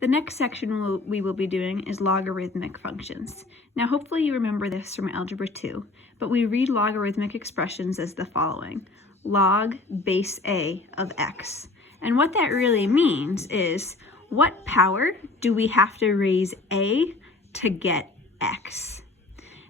The next section we will be doing is logarithmic functions. Now hopefully you remember this from Algebra 2, but we read logarithmic expressions as the following: log base a of x. And what that really means is, what power do we have to raise a to get x?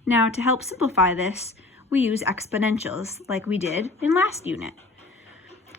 Now to help simplify this, we use exponentials like we did in last unit.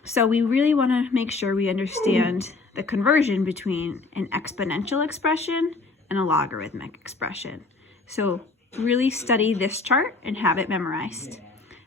So we really want to make sure we understand the conversion between an exponential expression and a logarithmic expression. So really study this chart and have it memorized.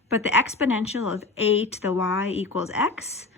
But the exponential of a to the y equals x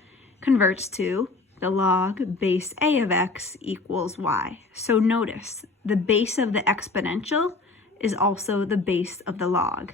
converts to the log base a of x equals y. So notice, the base of the exponential is also the base of the log.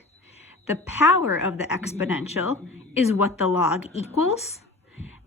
The power of the exponential is what the log equals,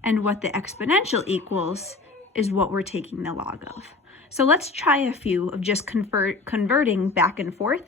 and what the exponential equals is what we're taking the log of. So let's try a few of just converting back and forth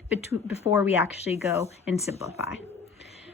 before we actually go and simplify.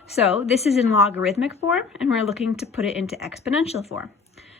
So this is in logarithmic form, and we're looking to put it into exponential form.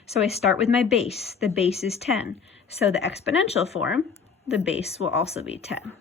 So I start with my base. The base is 10. So the exponential form, the base will also be 10.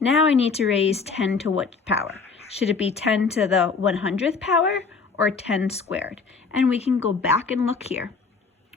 Now I need to raise 10 to what power? Should it be 10 to the 100th power or 10 squared? And we can go back and look here.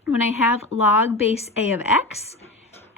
When I have log base a of x,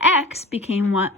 x became what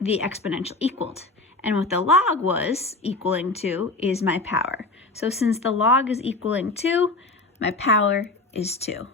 the exponential equaled. And what the log was equaling to is my power. So since the log is equaling 2, my power is 2.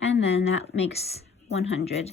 And then that makes 100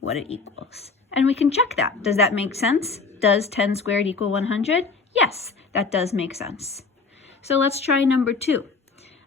what it equals. And we can check that. Does that make sense? Does 10 squared equal 100? Yes, that does make sense. So let's try number 2.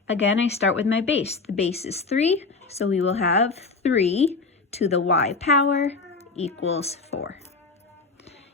Again, I start with my base. The base is 3, so we will have 3 to the y power equals 4.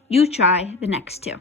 You try the next two.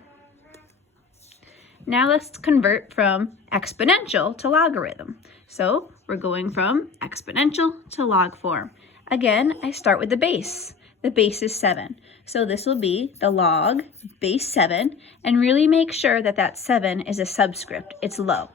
Now let's convert from exponential to logarithm. So we're going from exponential to log form. Again, I start with the base. The base is 7. So this will be the log base 7, and really make sure that that 7 is a subscript. It's low.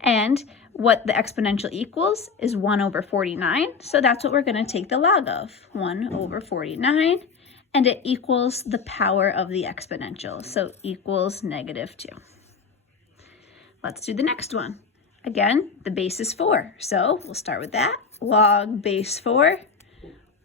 And what the exponential equals is 1 over 49. So that's what we're going to take the log of, 1 over 49. And it equals the power of the exponential. So equals -2. Let's do the next one. Again, the base is 4. So we'll start with that. Log base 4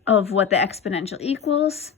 of what the exponential equals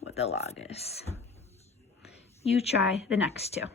what the log is. You try the next two.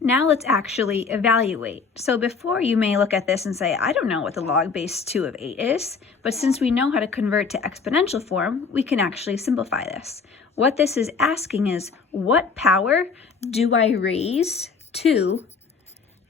Now let's actually evaluate. So before, you may look at this and say, I don't know what the log base 2 of 8 is, but since we know how to convert to exponential form, we can actually simplify this. What this is asking is, what power do I raise 2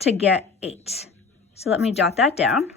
to get 8? So let me jot that down.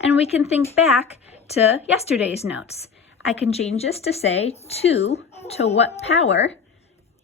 And we can think back to yesterday's notes. I can change this to say 2 to what power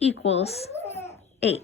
equals 8.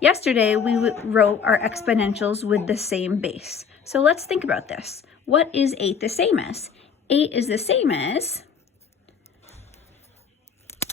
Yesterday, we wrote our exponentials with the same base. So let's think about this. What is 8 the same as? 8 is the same as,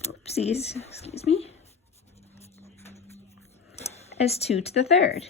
oopsies, excuse me, as 2 to the 3rd.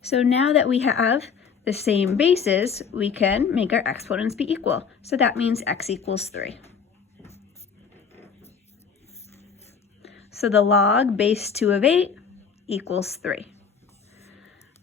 So now that we have the same bases, we can make our exponents be equal. So that means x equals 3. So the log base 2 of 8 equals 3.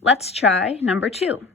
Let's try number 2.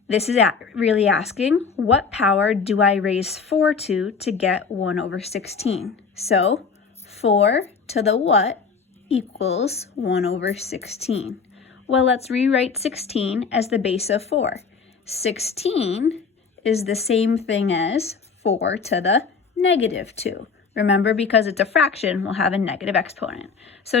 This is really asking, what power do I raise 4 to get 1 over 16? So 4 to the what equals 1 over 16. Well, let's rewrite 16 as the base of 4. 16 is the same thing as 4 to the -2. Remember, because it's a fraction, we'll have a negative exponent. So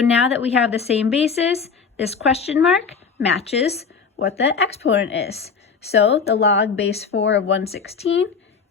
now that we have the same bases, this question mark matches what the exponent is. So the log base 4 of 116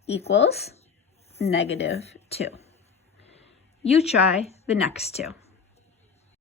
equals -2. You try the next two.